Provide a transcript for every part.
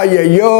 అయ్యయ్యో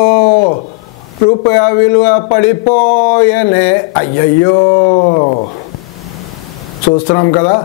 రూపాయి విలువ పడిపోయేనే అయ్యయ్యో. చూస్తున్నాం కదా,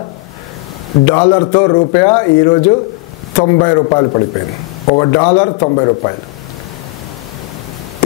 డాలర్తో రూపాయి ఈరోజు 90 రూపాయలు పడిపోయింది. ఒక డాలర్ 90 రూపాయలు.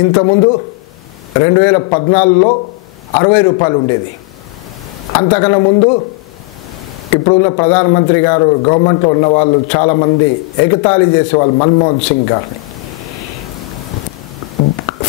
ఇంతకుముందు 2014లో 60 రూపాయలు ఉండేది. అంతకన్నా ముందు ఇప్పుడున్న ప్రధానమంత్రి గారు, గవర్నమెంట్లో ఉన్న వాళ్ళు చాలామంది ఎగతాళి చేసేవాళ్ళు మన్మోహన్ సింగ్ గారిని.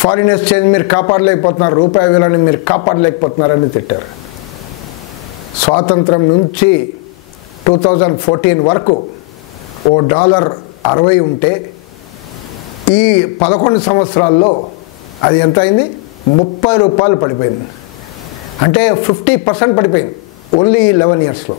ఫారిన్ ఎక్స్చేంజ్ మీరు కాపాడలేకపోతున్నారు, రూపాయి విలువని మీరు కాపాడలేకపోతున్నారని తిట్టారు. స్వాతంత్రం నుంచి 2014 వరకు ఓ డాలర్ 60 ఉంటే ఈ 11 సంవత్సరాల్లో అది ఎంత అయింది? 30 రూపాయలు పడిపోయింది. అంటే 50% పడిపోయింది ఓన్లీ 11 ఇయర్స్లో.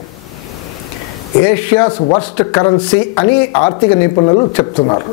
ఏషియాస్ వర్స్ట్ కరెన్సీ అని ఆర్థిక నిపుణులు చెప్తున్నారు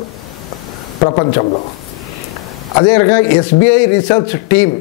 ప్రపంచంలో. అదే రకంగా ఎస్బీఐ రీసెర్చ్ టీమ్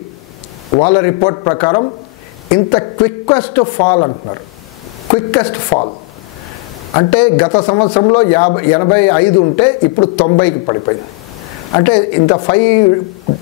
వాళ్ళ రిపోర్ట్ ప్రకారం ఇంత క్విక్కెస్ట్ ఫాల్ అంటున్నారు. క్విక్కెస్ట్ ఫాల్ అంటే గత సంవత్సరంలో 85 ఉంటే ఇప్పుడు 90కి పడిపోయింది. అంటే ఇంత 5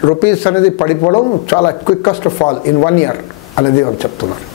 రూపీస్ అనేది పడిపోవడం చాలా క్విక్కెస్ట్ ఫాల్ ఇన్ 1 ఇయర్ అనేది వాళ్ళు చెప్తున్నారు.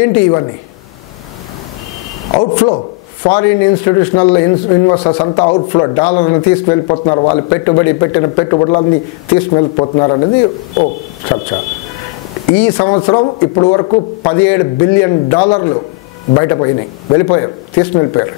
ఏంటి ఇవన్నీ? అవుట్ఫ్లో, ఫారిన్ ఇన్స్టిట్యూషనల్ ఇన్వెస్టర్స్ అంతా అవుట్ఫ్లో, డాలర్ని తీసుకువెళ్ళిపోతున్నారు. వాళ్ళు పెట్టిన పెట్టుబడులన్నీ తీసుకువెళ్ళిపోతున్నారు అనేది ఓ చర్చ. ఈ సంవత్సరం ఇప్పుడు వరకు $17 బిలియన్ వెళ్ళిపోయారు, తీసుకువెళ్ళిపోయారు.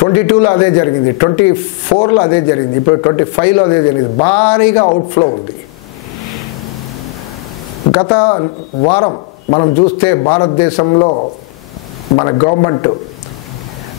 22లో అదే జరిగింది, 24లో అదే జరిగింది, ఇప్పుడు 25లో అదే జరిగింది. భారీగా అవుట్ఫ్లో ఉంది. గత వారం మనం చూస్తే భారతదేశంలో మన గవర్నమెంట్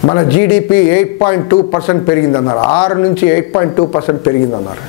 మన జీడిపి 8.2% పెరిగిందన్నారు. 6 నుంచి 8.2% పెరిగిందన్నారు.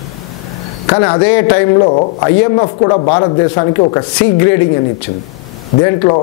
కానీ అదే టైంలో ఐఎంఎఫ్ కూడా భారతదేశానికి ఒక సి గ్రేడింగ్ అని ఇచ్చింది. దేంట్లో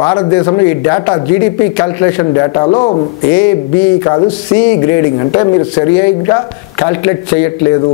భారతదేశంలో ఈ డేటా జీడిపి క్యాల్కులేషన్ డేటాలో ఏ బి కాదు, సి గ్రేడింగ్. అంటే మీరు సరిగ్గా క్యాల్కులేట్ చేయట్లేదు,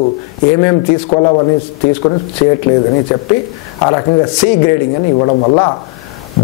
ఏమేమి తీసుకోవాలని తీసుకొని చేయట్లేదు అని చెప్పి ఆ రకంగా సి గ్రేడింగ్ అని ఇవ్వడం వల్ల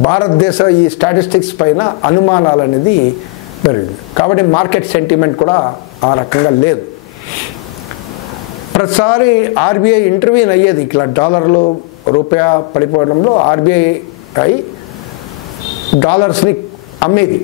భారతదేశ ఈ స్టాటిస్టిక్స్ పైన అనుమానాలు అనేది పెరిగింది. కాబట్టి మార్కెట్ సెంటిమెంట్ కూడా ఆ రకంగా లేదు. ప్రతిసారి ఆర్బీఐ ఇంటర్వ్యూన్ అయ్యేది ఇట్లా డాలర్లు రూపాయి పడిపోవడంలో. ఆర్బీఐ డాలర్స్ని అమ్మేది.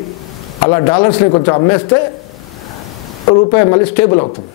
అలా డాలర్స్ని కొంచెం అమ్మేస్తే రూపాయి మళ్ళీ స్టేబుల్ అవుతుంది.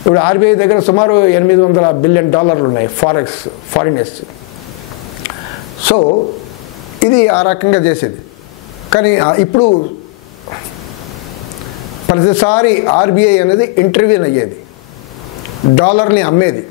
ఇప్పుడు ఆర్బీఐ దగ్గర సుమారు $800 బిలియన్ ఉన్నాయి ఫారిన్ ఎక్స్చేంజ్. సో ఇది ఆ రకంగా చేసేది. కానీ ఇప్పుడు ప్రతిసారి ఆర్బీఐ అనేది ఇంటర్వ్యూన్ అయ్యేది, డాలర్ని అమ్మేది.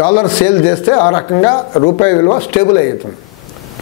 డాలర్ సేల్ చేస్తే ఆ రకంగా రూపాయి విలువ స్టేబుల్ అవుతుంది.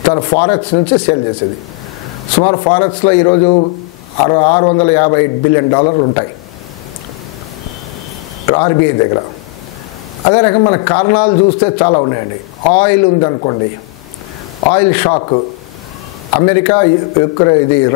తన ఫారెక్స్ నుంచి సేల్ చేసేది. సుమారు ఫారెక్స్లో ఈరోజు $650 బిలియన్ ఉంటాయి ఆర్బీఐ దగ్గర. అదే రకంగా మన కారణాలు చూస్తే చాలా ఉన్నాయండి. ఆయిల్ ఉందనుకోండి, oil shock. America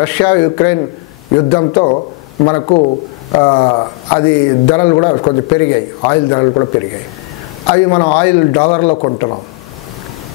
Russia Ukraine యుద్ధంతో మనకు అది ధరలు కూడా కొంచెం పెరిగాయి, ఆయిల్ ధరలు కూడా పెరిగాయి. అవి మనం ఆయిల్ డాలర్లో కొంటున్నాం.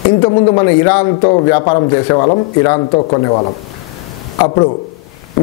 ఇంతకుముందు మనం ఇరాన్తో వ్యాపారం చేసేవాళ్ళం, ఇరాన్తో కొనేవాళ్ళం. అప్పుడు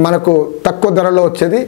మనకు తక్కువ ధరలో వచ్చేది,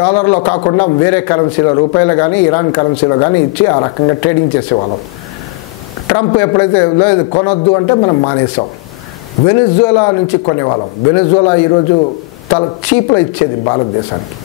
డాలర్లో కాకుండా వేరే కరెన్సీలో రూపాయలు కానీ ఇరాన్ కరెన్సీలో కానీ ఇచ్చి ఆ రకంగా ట్రేడింగ్ చేసేవాళ్ళం. ట్రంప్ ఎప్పుడైతే లేదు కొనొద్దు అంటే మనం మానేసాం. వెనిజులా నుంచి కొనేవాళ్ళం. వెనిజులా ఈరోజు చాలా చీప్లో ఇచ్చేది భారతదేశానికి.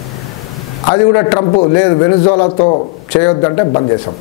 అది కూడా ట్రంప్ లేదు వెనిజులాతో చేయొద్దంటే బంద్ చేసాం.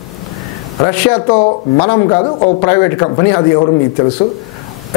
రష్యాతో మనం కాదు, ఓ ప్రైవేట్ కంపెనీ, అది ఎవరు మీకు తెలుసు,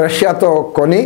రష్యాతో కొని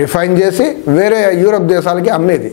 రిఫైన్ చేసి వేరే యూరప్ దేశాలకి అమ్మేది.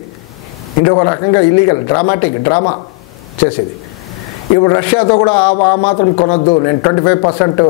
ఇంకొక రకంగా ఇల్లీగల్ డ్రామా చేసేది. ఇప్పుడు రష్యాతో కూడా ఆ మాత్రం కొనొద్దు, నేను 25%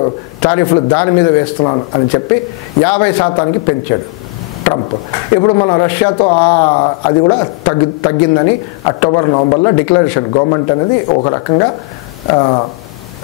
టారిఫ్లు దాని మీద వేస్తున్నాను అని చెప్పి 50% పెంచాడు ట్రంప్. ఇప్పుడు మనం రష్యాతో అది కూడా తగ్గిందని అక్టోబర్ నవంబర్లో డిక్లరేషన్ గవర్నమెంట్ అనేది ఒక రకంగా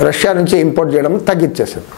రష్యా నుంచి ఇంపోర్ట్ చేయడం తగ్గించేసింది.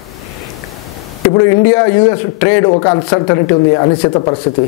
ఇప్పుడు ఇండియా యుఎస్ ట్రేడ్ ఒక అన్సర్టనిటీ ఉంది, అనిశ్చిత పరిస్థితి.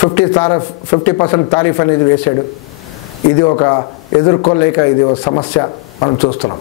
50% తారీఫ్ అనేది వేశాడు. ఇది ఒక ఎదుర్కోలేక ఇది ఒక సమస్య మనం చూస్తున్నాం.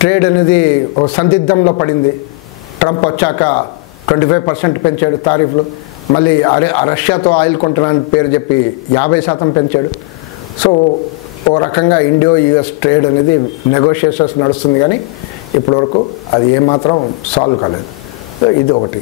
ట్రేడ్ అనేది ఒక సందిగ్ధంలో పడింది. ట్రంప్ వచ్చాక 25% పెంచాడు తారీఫ్లు. మళ్ళీ రష్యాతో ఆయిల్ కొంటున్నాను పేరు చెప్పి 50% పెంచాడు. సో ఓ రకంగా ఇండియో యుఎస్ ట్రేడ్ అనేది నెగోషియేషన్స్ నడుస్తుంది, కానీ ఇప్పటివరకు అది ఏమాత్రం సాల్వ్ కాలేదు. ఇది ఒకటి.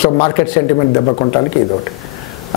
సో మార్కెట్ సెంటిమెంట్ దెబ్బకొనడానికి ఇది ఒకటి.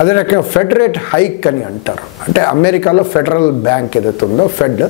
అదే రకంగా ఫెడ్ రేట్ హైక్ అని అంటారు. అంటే అమెరికాలో ఫెడరల్ బ్యాంక్ ఏదైతే ఉందో ఫెడ్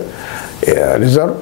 రిజర్వ్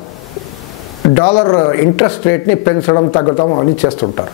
డాలర్ ఇంట్రెస్ట్ రేట్ని పెంచడం తగ్గడం అని చేస్తుంటారు.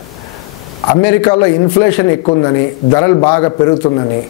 అమెరికాలో ఇన్ఫ్లేషన్ ఎక్కువ ఉందని, ధరలు బాగా పెరుగుతుందని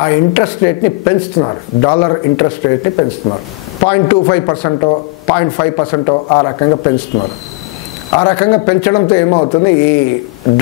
ఆ ఇంట్రెస్ట్ రేట్ని పెంచుతున్నారు. డాలర్ ఇంట్రెస్ట్ రేట్ని పెంచుతున్నారు. 0.25%, 0.5% ఆ రకంగా పెంచుతున్నారు. ఆ రకంగా పెంచడంతో ఏమవుతుంది, ఈ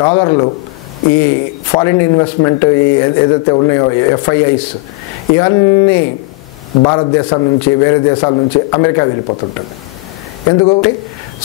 డాలర్లు ఈ ఫారిన్ ఇన్వెస్ట్మెంట్ ఏదైతే ఉన్నాయో ఎఫ్ఐఐస్ ఇవన్నీ భారతదేశం నుంచి వేరే దేశాల నుంచి అమెరికా వెళ్ళిపోతుంటుంది. ఎందుకు?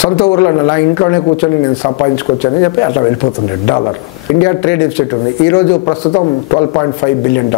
సొంత ఊర్లో నా ఇంట్లోనే కూర్చొని నేను సంపాదించుకోవచ్చు అని చెప్పి అట్లా వెళ్ళిపోతుండే డాలర్. ఇండియా ట్రేడ్ డెఫిసిట్ ఉంది ఈరోజు ప్రస్తుతం $12.5 బిలియన్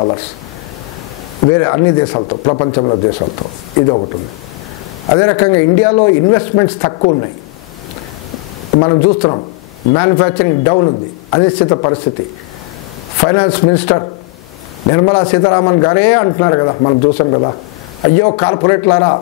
వేరే అన్ని దేశాలతో, ప్రపంచంలో దేశాలతో. ఇది ఒకటి ఉంది. అదే రకంగా ఇండియాలో ఇన్వెస్ట్మెంట్స్ తక్కువ ఉన్నాయి. మనం చూస్తున్నాం మ్యానుఫ్యాక్చరింగ్ డౌన్ ఉంది, అనిశ్చిత పరిస్థితి. ఫైనాన్స్ మినిస్టర్ నిర్మలా సీతారామన్ గారే అంటున్నారు కదా, మనం చూసాం కదా, అయ్యో కార్పొరేట్లారా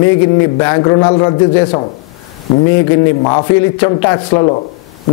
మీకు ఇన్ని బ్యాంక్ రుణాలు రద్దు చేసాం, మీకు ఇన్ని మాఫీలు ఇచ్చాం, ట్యాక్స్లలో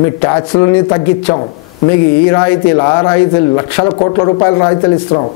మీ ట్యాక్స్లని తగ్గించాం, మీకు ఈ రాయితీలు ఆ రాయితీలు లక్షల కోట్ల రూపాయల రాయితీలు ఇస్తున్నాం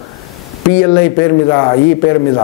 పిఎల్ఐ పేరు మీద ఈ పేరు మీద,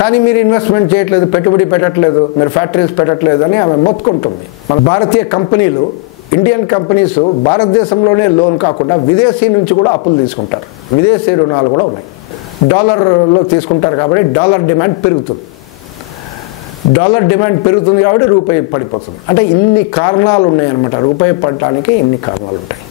కానీ మీరు ఇన్వెస్ట్మెంట్ చేయట్లేదు, పెట్టుబడి పెట్టట్లేదు, మీరు ఫ్యాక్టరీస్ పెట్టట్లేదు అని ఆమె మొత్తుకుంటుంది. మన భారతీయ కంపెనీలు, ఇండియన్ కంపెనీస్ భారతదేశంలోనే లోన్ కాకుండా విదేశీ నుంచి కూడా అప్పులు తీసుకుంటారు. విదేశీ రుణాలు కూడా ఉన్నాయి. డాలర్లో తీసుకుంటారు కాబట్టి డాలర్ డిమాండ్ పెరుగుతుంది. డాలర్ డిమాండ్ పెరుగుతుంది కాబట్టి రూపాయి పడిపోతుంది. అంటే ఇన్ని కారణాలు ఉన్నాయన్నమాట. రూపాయి పడటానికి ఇన్ని కారణాలు ఉంటాయి.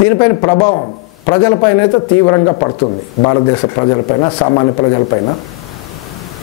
దీనిపైన ప్రభావం ప్రజలపైన అయితే తీవ్రంగా పడుతుంది. భారతదేశ ప్రజలపైన, సామాన్య ప్రజలపైన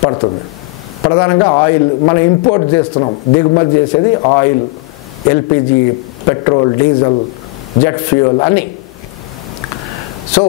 పడుతుంది. ప్రధానంగా ఆయిల్ మనం ఇంపోర్ట్ చేస్తున్నాం, దిగుమతి చేసేది oil, LPG, petrol, diesel, jet fuel అన్నీ. సో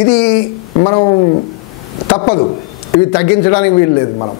ఇది మనం తప్పదు, ఇవి తగ్గించడానికి వీలు లేదు. మనం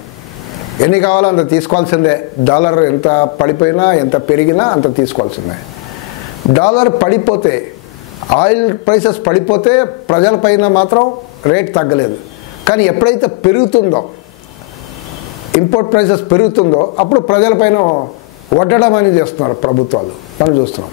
ఎన్ని కావాలో అంత తీసుకోవాల్సిందే. డాలర్ ఎంత పడిపోయినా ఎంత పెరిగినా అంత తీసుకోవాల్సిందే. డాలర్ పడిపోతే, ఆయిల్ ప్రైసెస్ పడిపోతే ప్రజలపైన మాత్రం రేట్ తగ్గలేదు. కానీ ఎప్పుడైతే పెరుగుతుందో, ఇంపోర్ట్ ప్రైసెస్ పెరుగుతుందో అప్పుడు ప్రజలపైన వడ్డడం అనేది చేస్తున్నారు ప్రభుత్వాలు, మనం చూస్తున్నాం.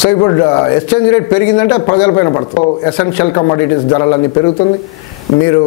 సో ఇప్పుడు ఎక్స్చేంజ్ రేట్ పెరిగిందంటే ప్రజలపైన పడుతుంది. ఎసెన్షియల్ కమోడిటీస్ ధరలన్నీ పెరుగుతుంది. మీరు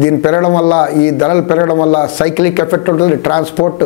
దీన్ని పెరగడం వల్ల, ఈ ధరలు పెరగడం వల్ల సైక్లిక్ ఎఫెక్ట్ ఉంటుంది. ట్రాన్స్పోర్ట్,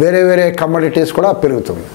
వేరే వేరే కమోడిటీస్ కూడా పెరుగుతుంది.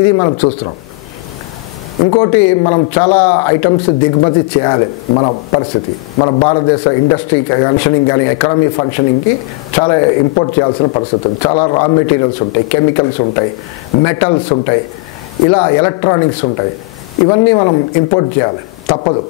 ఇది మనం చూస్తున్నాం. ఇంకోటి, మనం చాలా ఐటమ్స్ దిగుమతి చేయాలి. మన పరిస్థితి, మన భారతదేశ ఇండస్ట్రీ ఫంక్షనింగ్ కానీ ఎకానమీ ఫంక్షనింగ్కి చాలా ఇంపోర్ట్ చేయాల్సిన పరిస్థితి ఉంది. చాలా రా మెటీరియల్స్ ఉంటాయి, కెమికల్స్ ఉంటాయి, మెటల్స్ ఉంటాయి, ఇలా ఎలక్ట్రానిక్స్ ఉంటాయి. ఇవన్నీ మనం ఇంపోర్ట్ చేయాలి, తప్పదు.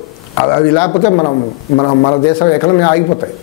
అవి లేకపోతే మన దేశం ఎకానమీ ఆగిపోతాయి.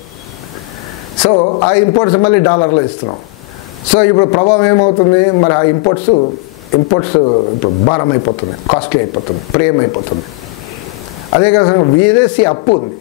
సో ఆ ఇంపోర్ట్స్ మళ్ళీ డాలర్లో ఇస్తున్నాం. సో ఇప్పుడు ప్రభావం ఏమవుతుంది, మరి ఆ ఇంపోర్ట్స్ ఇప్పుడు భారం అయిపోతుంది, కాస్ట్లీ అయిపోతుంది, ప్రేమ్ అయిపోతుంది. అదే కాకుండా విదేశీ అప్పు ఉంది.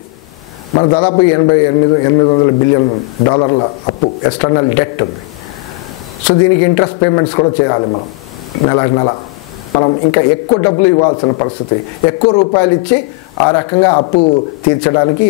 మన దాదాపు 800 బిలియన్ డాలర్ల అప్పు, ఎక్స్టర్నల్ డెట్ ఉంది. సో దీనికి ఇంట్రెస్ట్ పేమెంట్స్ కూడా చేయాలి మనం నెల. మనం ఇంకా ఎక్కువ డబ్బులు ఇవ్వాల్సిన పరిస్థితి, ఎక్కువ రూపాయలు ఇచ్చి ఆ రకంగా అప్పు తీర్చడానికి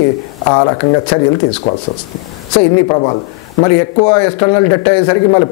ఆ రకంగా చర్యలు తీసుకోవాల్సి వస్తుంది. సో ఇన్ని ప్రభావాలు. మరి ఎక్కువ ఎక్స్టర్నల్ డెట్ అయ్యేసరికి మళ్ళీ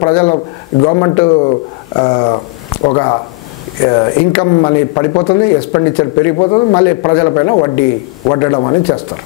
గవర్నమెంట్ ఒక ఇన్కమ్ అని పడిపోతుంది, ఎక్స్పెండిచర్ పెరిగిపోతుంది, మళ్ళీ ప్రజలపైన వడ్డడం అనేది చేస్తారు.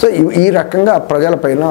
సో ఈ రకంగా ప్రజలపైన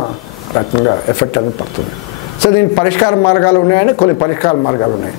రకంగా ఎఫెక్ట్ అనేది పడుతుంది. సో దీనికి పరిష్కార మార్గాలు ఉన్నాయని కొన్ని పరిష్కార మార్గాలు ఉన్నాయి.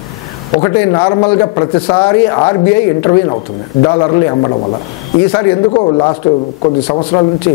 ఒకటి, నార్మల్గా ప్రతిసారి ఆర్బీఐ ఇంటర్వ్యూన్ అవుతుంది డాలర్లు అమ్మడం వల్ల. ఈసారి ఎందుకో లాస్ట్ కొద్ది సంవత్సరాల నుంచి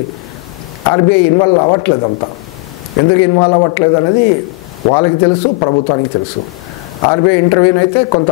ఆర్బీఐ ఇన్వాల్వ్ అవ్వట్లేదు. అంతా ఎందుకు ఇన్వాల్వ్ అవ్వట్లేదు అనేది వాళ్ళకి తెలుసు, ప్రభుత్వానికి తెలుసు. ఆర్బీఐ ఇంటర్వ్యూన్ అయితే కొంత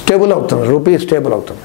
స్టేబుల్ అవుతుంది, రూపీ స్టేబుల్ అవుతుంది.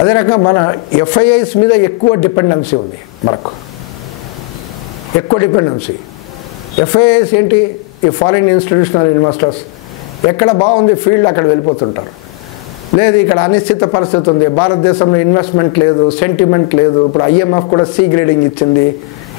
అదే రకంగా మన ఎఫ్ఐఐస్ మీద ఎక్కువ డిపెండెన్సీ ఉంది. మనకు ఎక్కువ డిపెండెన్సీ. ఎఫ్ఐఐస్ ఏంటి? ఈ ఫారిన్ ఇన్స్టిట్యూషనల్ ఇన్వెస్టర్స్ ఎక్కడ బాగుంది ఫీల్డ్ అక్కడ వెళ్ళిపోతుంటారు. లేదు, ఇక్కడ అనిశ్చిత పరిస్థితి ఉంది, భారతదేశంలో ఇన్వెస్ట్మెంట్ లేదు, సెంటిమెంట్ లేదు. ఇప్పుడు ఐఎంఎఫ్ కూడా సి గ్రేడింగ్ ఇచ్చింది.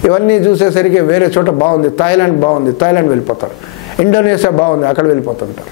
ఇవన్నీ చూసేసరికి వేరే చోట బాగుంది, థాయిలాండ్ బాగుంది, థాయిలాండ్ వెళ్ళిపోతారు. ఇండోనేషియా బాగుంది, అక్కడ వెళ్ళిపోతుంటారు.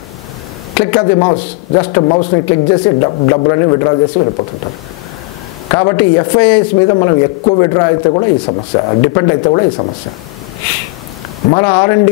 Click of the mouse, just మౌస్ని క్లిక్ చేసి డబ్బులన్నీ విడ్రా చేసి వెళ్ళిపోతుంటారు. కాబట్టి ఎఫ్ఐఐస్ మీద మనం ఎక్కువ విడ్రా అయితే కూడా ఈ సమస్య, డిపెండ్ అయితే కూడా ఈ సమస్య. మన R&D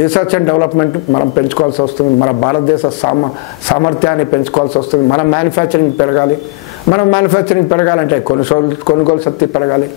రీసెర్చ్ అండ్ డెవలప్మెంట్ మనం పెంచుకోవాల్సి వస్తుంది. మన భారతదేశ సామర్థ్యాన్ని పెంచుకోవాల్సి వస్తుంది. మన మ్యానుఫ్యాక్చరింగ్ పెరగాలి. మనం మ్యానుఫ్యాక్చరింగ్ పెరగాలంటే కొనుగోలు శక్తి పెరగాలి.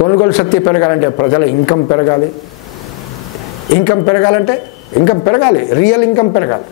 కొనుగోలు శక్తి పెరగాలంటే ప్రజల ఇన్కమ్ పెరగాలి. ఇన్కమ్ పెరగాలి, రియల్ ఇన్కమ్ పెరగాలి.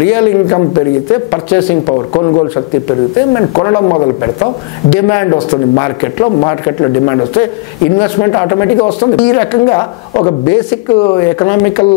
రియల్ ఇన్కమ్ పెరిగితే పర్చేసింగ్ పవర్, కొనుగోలు శక్తి పెరిగితే మనం కొనడం మొదలు పెడతాం. డిమాండ్ వస్తుంది మార్కెట్లో డిమాండ్ వస్తే ఇన్వెస్ట్మెంట్ ఆటోమేటిక్గా వస్తుంది. ఈ రకంగా ఒక బేసిక్ ఎకనామికల్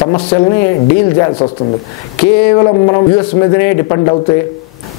సమస్యల్ని డీల్ చేయాల్సి వస్తుంది. కేవలం మనం US మీదనే డిపెండ్ అవుతే,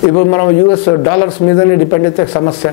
ఇప్పుడు మనం US డాలర్స్ మీదనే డిపెండ్ అయితే సమస్య.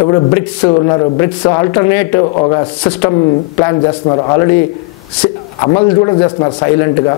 ఇప్పుడు బ్రిక్స్ ఉన్నారు, బ్రిక్స్ ఆల్టర్నేట్ ఒక సిస్టమ్ ప్లాన్ చేస్తున్నారు, ఆల్రెడీ అమలు కూడా చేస్తున్నారు సైలెంట్గా.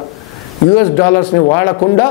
US డాలర్స్ని వాడకుండా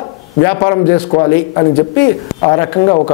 వ్యాపారం చేసుకోవాలి అని చెప్పి ఆ రకంగా ఒక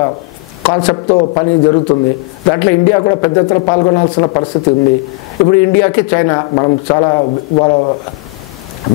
కాన్సెప్ట్తో పని జరుగుతుంది. దాంట్లో ఇండియా కూడా పెద్ద ఎత్తున పాల్గొనాల్సిన పరిస్థితి ఉంది. ఇప్పుడు ఇండియాకి చైనా మనం చాలా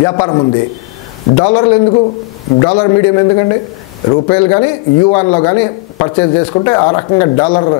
వ్యాపారం ఉంది. డాలర్లు ఎందుకు, డాలర్ మీడియం ఎందుకండి, రూపాయలు కానీ యువాన్లో కానీ పర్చేజ్ చేసుకుంటే ఆ రకంగా డాలర్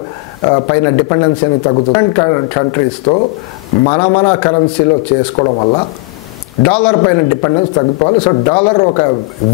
పైన డిపెండెన్సీ అనేది తగ్గుతుంది. కంట్రీస్తో మన కరెన్సీలో చేసుకోవడం వల్ల డాలర్ పైన డిపెండెన్స్ తగ్గిపోవాలి. సో డాలర్ ఒక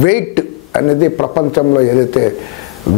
వెయిట్ అనేది ప్రపంచంలో ఏదైతే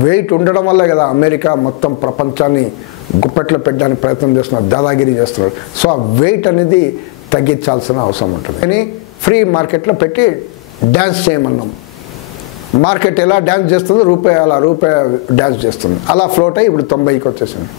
వెయిట్ ఉండడం వల్ల కదా అమెరికా మొత్తం ప్రపంచాన్ని గుప్పెట్లో పెట్టడానికి ప్రయత్నం చేస్తున్నారు, దాదాగిరి చేస్తున్నారు. సో ఆ వెయిట్ అనేది తగ్గించాల్సిన అవసరం ఉంటుంది. కానీ ఫ్రీ మార్కెట్లో పెట్టి డ్యాన్స్ చేయమన్నాం. మార్కెట్ ఎలా డ్యాన్స్ చేస్తుందో రూపాయి డ్యాన్స్ చేస్తుంది. అలా ఫ్లోట్ అయ్యి ఇప్పుడు 90కి వచ్చేసింది.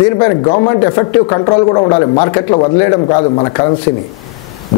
దీనిపైన గవర్నమెంట్ ఎఫెక్టివ్ కంట్రోల్ కూడా ఉండాలి. మార్కెట్లో వదిలేయడం కాదు మన కరెన్సీని,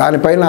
దానిపైన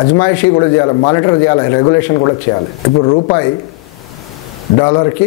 అజమాయిషీ కూడా చేయాలి, మానిటర్ చేయాలి, రెగ్యులేషన్ కూడా చేయాలి. ఇప్పుడు రూపాయి డాలర్కి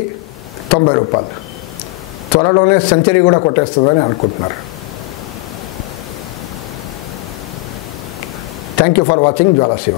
90 రూపాయలు, త్వరలోనే సెంచరీ కూడా కొట్టేస్తుందని అనుకుంటున్నారు. Thank you for watching Jwala Shiva.